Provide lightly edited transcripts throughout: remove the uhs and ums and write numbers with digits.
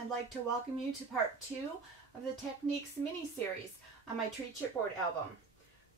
I'd like to welcome you to part 2 of the Techniques mini-series on my Tree Chipboard album.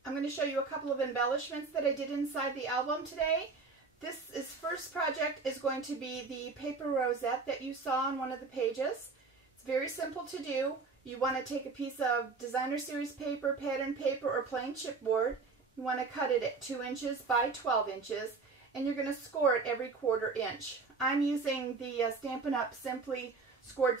I'm going to show you a couple of embellishments that I did inside the album today. This first project is going to be the paper rosette that you saw on one of the pages. It's very simple to do. You want to take a piece of designer series paper, pattern paper, or plain chipboard. You want to cut it at 2 inches by 12 inches, and you're going to score it every 1/4 inch. I'm using the Stampin' Up! Simply Scored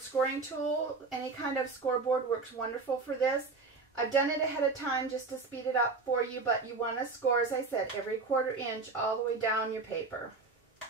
scoring tool. Any kind of scoreboard works wonderful for this. I've done it ahead of time just to speed it up for you, but you want to score, as I said, every 1/4 inch all the way down your paper. So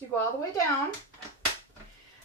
you go all the way down,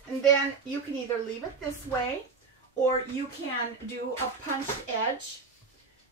and then you can either leave it this way, or you can do a punched edge.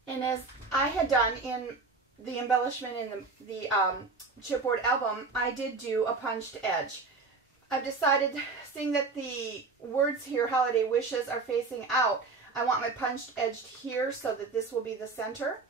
And as I had done in the embellishment in the chipboard album, I did do a punched edge. I've decided, seeing that the words here, holiday wishes, are facing out, I want my punched edge here so that this will be the center.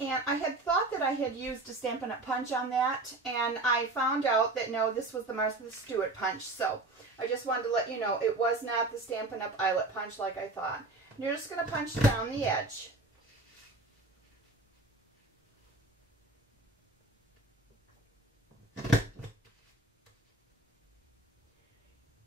And I had thought that I had used a Stampin' Up! Punch on that, and I found out that no, this was the Martha Stewart punch. So I just wanted to let you know it was not the Stampin' Up! Eyelet punch like I thought. And you're just going to punch down the edge.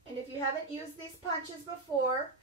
And if you haven't used these punches before,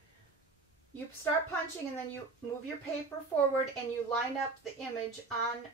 you start punching and then you move your paper forward and you line up the image on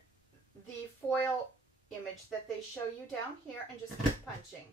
the foil image that they show you down here and just keep punching.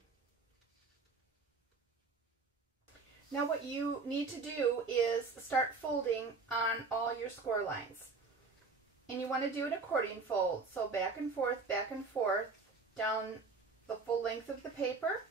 Now what you need to do is start folding on all your score lines. And you want to do an accordion fold, so back and forth down the full length of the paper.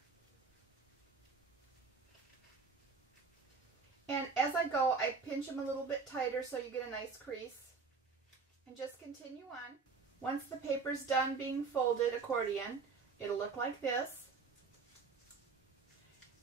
And as I go, I pinch them a little bit tighter so you get a nice crease. And just continue on. Once the paper's done being folded accordion, it'll look like this.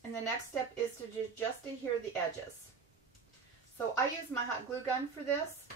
And the next step is to just adhere the edges. So I use my hot glue gun for this.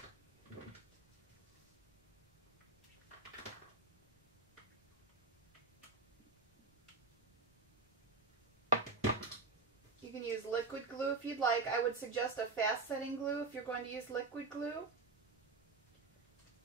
You can use liquid glue if you'd like. I would suggest a fast setting glue if you're going to use liquid glue.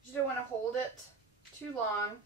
You don't want to hold it too long.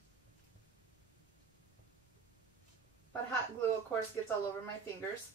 But hot glue, of course, gets all over my fingers.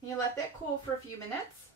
And you let that cool for a few minutes.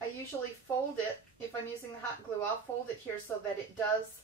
I usually fold it, if I'm using the hot glue, I'll fold it here so that it does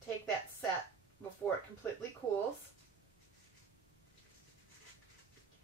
take that set before it completely cools.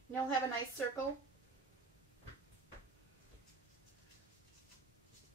And you'll have a nice circle.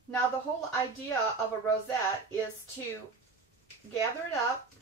Now the whole idea of a rosette is to gather it up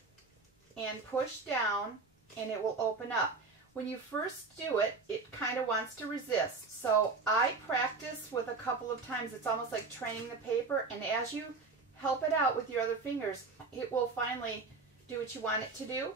and push down and it will open up. When you first do it, it kind of wants to resist. So I practice with a couple of times. It's almost like training the paper, and as you help it out with your other fingers, it will finally do what you want it to do.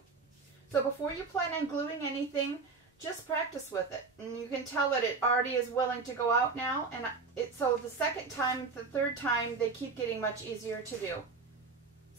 So before you plan on gluing anything, just practice with it, and you can tell that it already is willing to go out now. And so the second time, the third time, they keep getting much easier to do.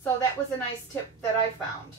So that was a nice tip that I found.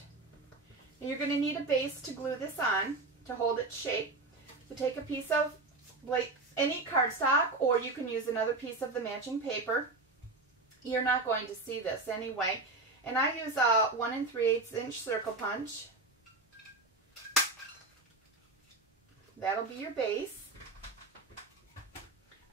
And you're going to need a base to glue this on to hold its shape. So take a piece of any cardstock, or you can use another piece of the matching paper. You're not going to see this anyway. And I use a 1 3/8 inch circle punch. That'll be your base.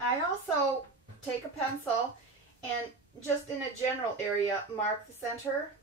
I also take a pencil and just in a general area mark the center.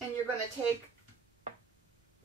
And you're going to take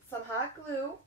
some hot glue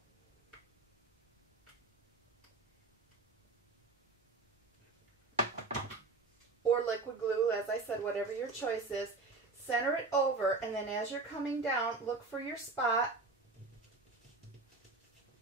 or liquid glue, as I said, whatever your choice is. Center it over, and then as you're coming down, look for your spot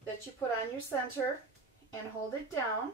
that you put on your center and hold it down.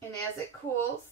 And as it cools,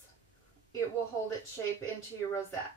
it will hold its shape into your rosette.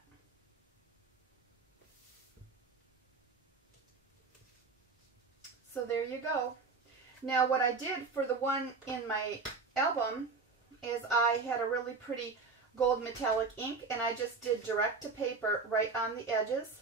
So there you go. Now what I did for the one in my album is I had a really pretty gold metallic ink, and I just did direct to paper right on the edges.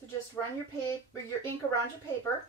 So just run your ink around your paper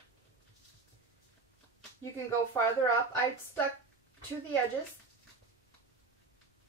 You can go farther up. I stuck to the edges.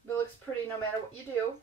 It looks pretty no matter what you do.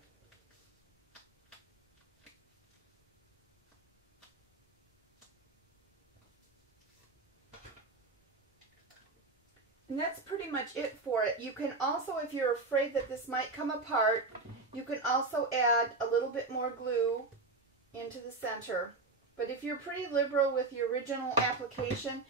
And that's pretty much it for it. You can also, if you're afraid that this might come apart, you can also add a little bit more glue into the center. But if you're pretty liberal with your original application,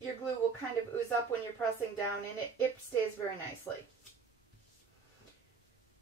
your glue will kind of ooze up when you're pressing down, and it stays very nicely.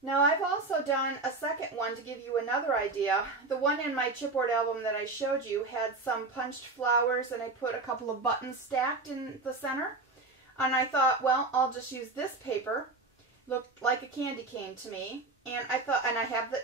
Now I've also done a second one to give you another idea. The one in my chipboard album that I showed you had some punched flowers, and I put a couple of buttons stacked in the center. And I thought, well, I'll just use this paper. Looked like a candy cane to me. And I thought, and I have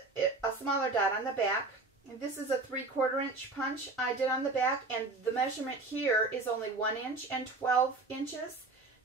a smaller dot on the back. And this is a 3/4 inch punch I did on the back. And the measurement here is only 1 inch and 12 inches.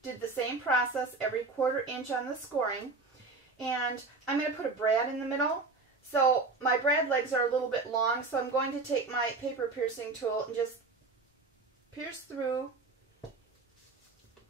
Did the same process, every 1/4 inch on the scoring. And I'm going to put a brad in the middle. So my brad legs are a little bit long. So I'm going to take my paper piercing tool and just pierce through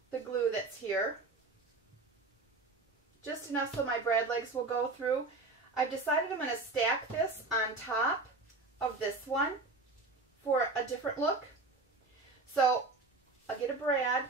the glue that's here, just enough so my brad legs will go through. I've decided I'm going to stack this on top of this one for a different look. So I'll get a brad.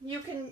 You can,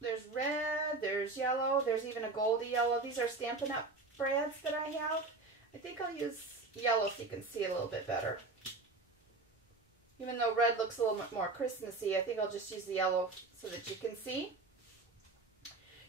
there's red, there's yellow, there's even a goldy yellow. These are Stampin' Up! Brads that I have. I think I'll use yellow so you can see a little bit better. Even though red looks a little bit more Christmassy, I think I'll just use the yellow so that you can see.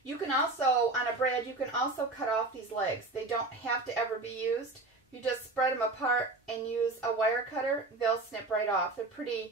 You can also, on a brad, you can also cut off these legs. They don't have to ever be used. You just spread them apart and use a wire cutter. They'll snip right off. They're pretty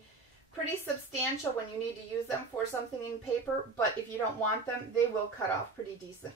substantial when you need to use them for something in paper, but if you don't want them, they will cut off pretty decent.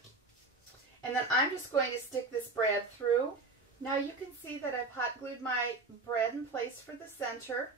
And then I'm just going to stick this brad through. Now you can see that I've hot glued my brad in place for the center.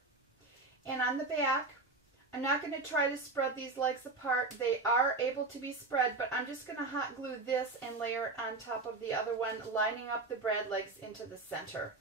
And on the back, I'm not going to try to spread these legs apart. They are able to be spread, but I'm just going to hot glue this and layer it on top of the other one, lining up the brad legs into the center.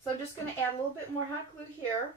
So I'm just going to add a little bit more hot glue here.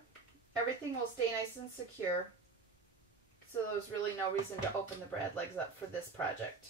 Everything will stay nice and secure. So there's really no reason to open the brad legs up for this project.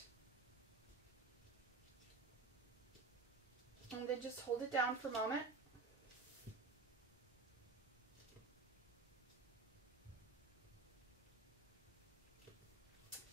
And then just hold it down for a moment.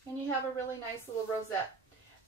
And you have a really nice little rosette.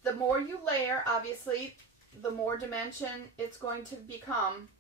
The more you layer, obviously, the more dimension it's going to become.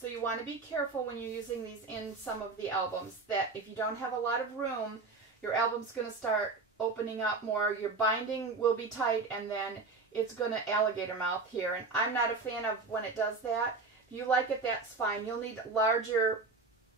So you want to be careful when you're using these in some of the albums, that if you don't have a lot of room, your album's going to start opening up more. Your binding will be tight, and then it's going to alligator mouth here. And I'm not a fan of when it does that. If you like it, that's fine. You'll need larger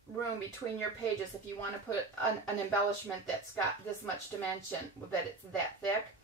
room between your pages if you want to put an embellishment that's got this much dimension, that it's that thick.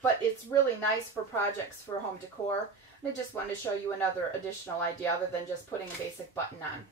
But it's really nice for projects for home decor. And I just wanted to show you another additional idea other than just putting a basic button on.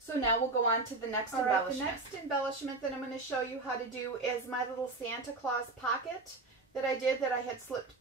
So now we'll go on to the next embellishment. The next embellishment that I'm going to show you how to do is my little Santa Claus pocket that I did, that I had slipped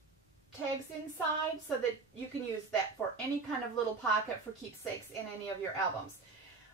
tags inside, so that you can use that for any kind of little pocket for keepsakes in any of your albums.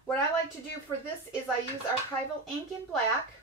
What I like to do for this is I use archival ink in black,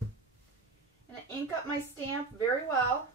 and I ink up my stamp very well.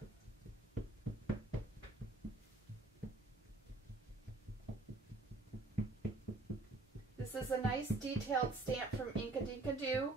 This is a nice detailed stamp from Ink-a-Dink-a-Doo.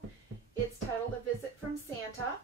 It's titled A Visit from Santa.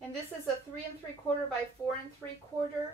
And this is a 3 3/4 by 4 3/4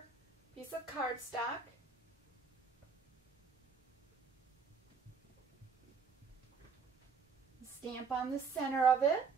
piece of cardstock. Stamp on the center of it,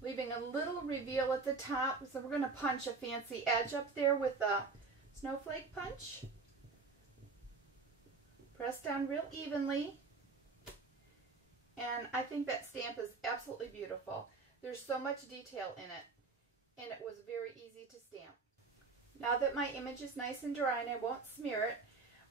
leaving a little reveal at the top. So we're going to punch a fancy edge up there with a snowflake punch. Press down real evenly. And I think that stamp is absolutely beautiful. There's so much detail in it, and it was very easy to stamp. Now that my image is nice and dry and I won't smear it,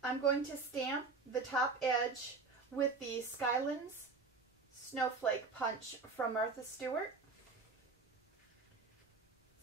I'm going to stamp the top edge with the Skylands Snowflake Punch from Martha Stewart.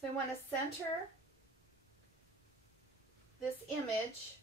So I want to center this image,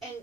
and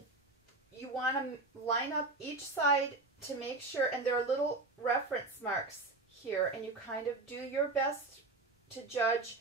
you want to line up each side to make sure, and there are little reference marks here, and you kind of do your best to judge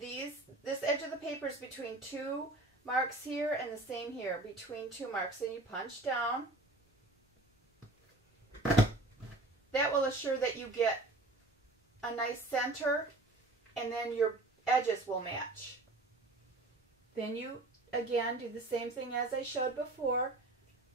this edge of the paper is between two marks here and the same here between two marks, and you punch down. That will assure that you get a nice center, and then your edges will match. Then you again do the same thing as I showed before.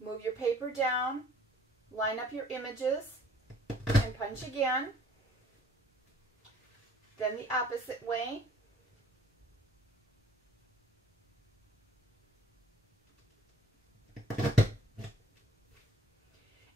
Move your paper down, line up your images, and punch again. Then the opposite way.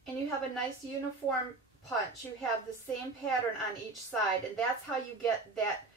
And you have a nice uniform punch. You have the same pattern on each side, and that's how you get that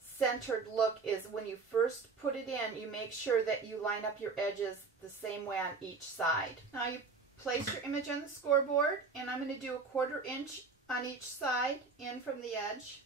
centered look, is when you first put it in, you make sure that you line up your edges the same way on each side. Now you place your image on the scoreboard, and I'm going to do a 1/4 inch on each side in from the edge.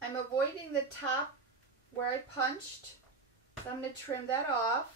I'm avoiding the top where I punched, so I'm going to trim that off.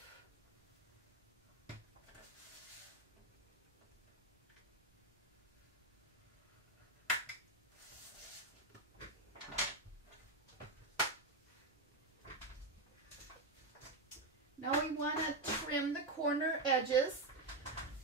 Now we want to trim the corner edges.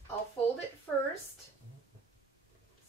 I'll fold it first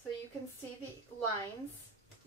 so you can see the lines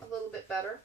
a little bit better.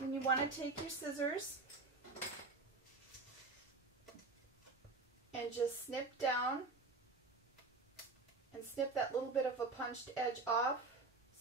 Then you want to take your scissors and just snip down and snip that little bit of a punched edge off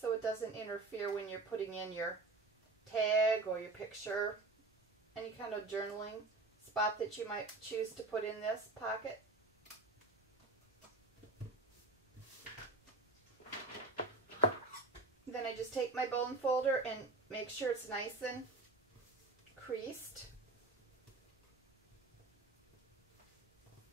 so it doesn't interfere when you're putting in your tag or your picture, any kind of journaling spot that you might choose to put in this pocket. Then I just take my bone folder and make sure it's nice and creased.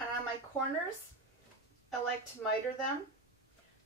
And on my corners, I like to miter them.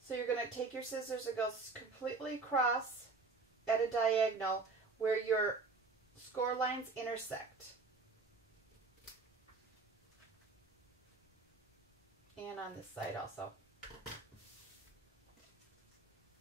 So you're going to take your scissors and go completely across at a diagonal where your score lines intersect. And on this side also.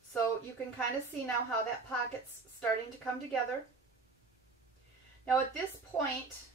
So you can kind of see now how that pocket's starting to come together. Now at this point,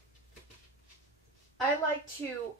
I like to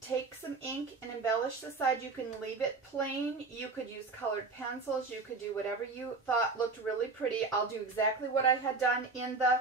take some ink and embellish the side. You can leave it plain. You could use colored pencils. You could do whatever you thought looked really pretty. I'll do exactly what I had done in the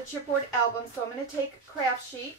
chipboard album. So I'm going to take a craft sheet.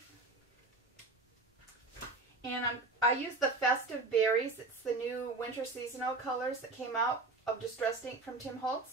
And I use the Festive Berries. It's the new winter seasonal colors that came out of Distressed Ink from Tim Holtz.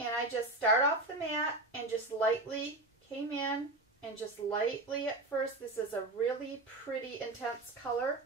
And I just start off the mat and just lightly came in and just lightly at first. This is a really pretty intense color,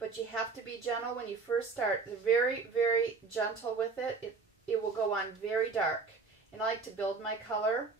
but you have to be gentle when you first start. Very, very gentle with it. It will go on very dark. And I like to build my color.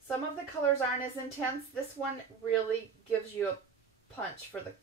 Some of the colors aren't as intense. This one really gives you a punch for the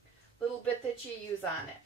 little bit that you use on it.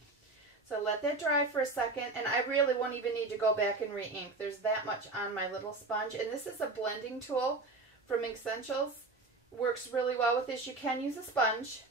So let that dry for a second, and I really won't even need to go back and re-ink. There's that much on my little sponge. And this is a blending tool from Essentials. Works really well with this. You can use a sponge,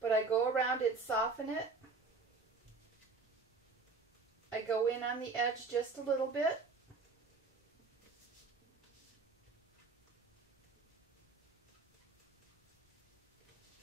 but I go around and soften it. I go in on the edge just a little bit.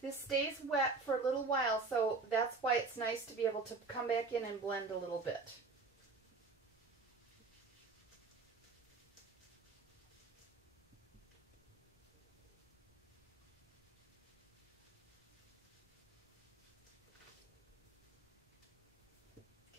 This stays wet for a little while, so that's why it's nice to be able to come back in and blend a little bit.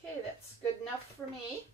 Okay, that's good enough for me.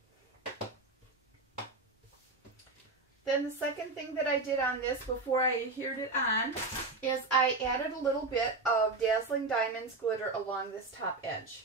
Then the second thing that I did on this before I adhered it on is I added a little bit of Dazzling Diamonds glitter along this top edge.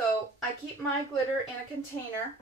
So I keep my glitter in a container.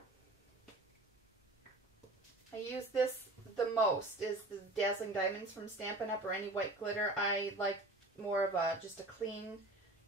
I use this the most, is the Dazzling Diamonds from Stampin' Up! Or any white glitter. I like more of just a clean,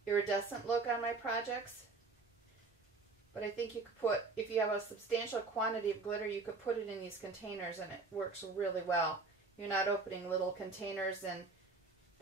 iridescent look on my projects. But I think you could put, if you have a substantial quantity of glitter, you could put it in these containers and it works really well. You're not opening little containers and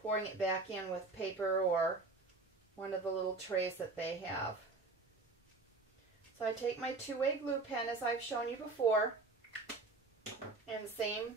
pouring it back in with paper or one of the little trays that they have. So I take my two-way glue pen, as I've shown you before, and same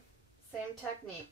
technique.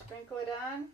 Sprinkle it on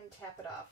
and tap it off.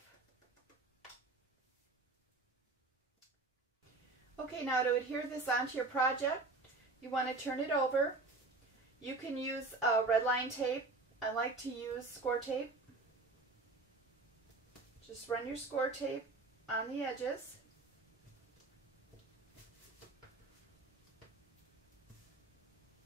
Okay, now to adhere this onto your project, you want to turn it over. You can use red line tape. I like to use score tape. Just run your score tape on the edges.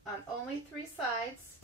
On only 3 sides.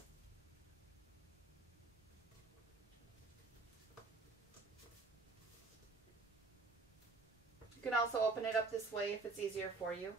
You can also open it up this way if it's easier for you.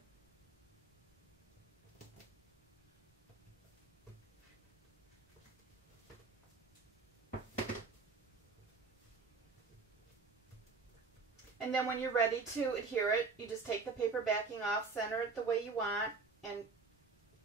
And then when you're ready to adhere it, you just take the paper backing off, center it the way you want, and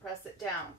press it down.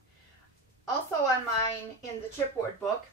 Also on mine, in the chipboard book,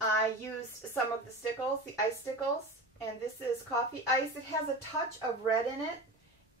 I used some of the stickles, the ice stickles, and this is coffee ice. It has a touch of red in it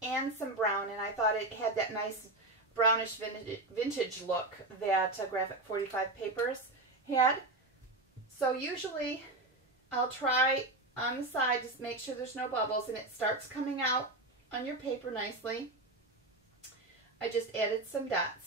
and some brown, and I thought it had that nice brownish vintage look that Graphic 45 papers had. So usually I'll try on the side, just make sure there's no bubbles, and it starts coming out on your paper nicely. I just added some dots.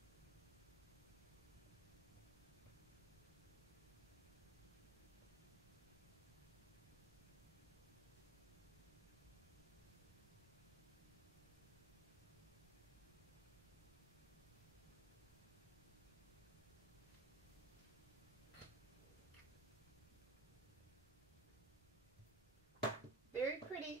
Very pretty.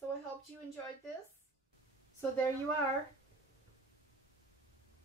So I hope you enjoyed this. So there you are.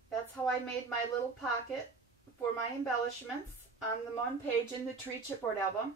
That's how I made my little pocket for my embellishments on the one page in the Tree Chipboard Album.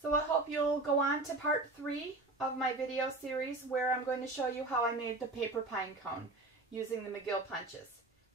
So I hope you'll go on to part 3 of my video series, where I'm going to show you how I made the paper pine cone using the McGill punches.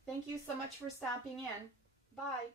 Thank you so much for stopping in. Bye.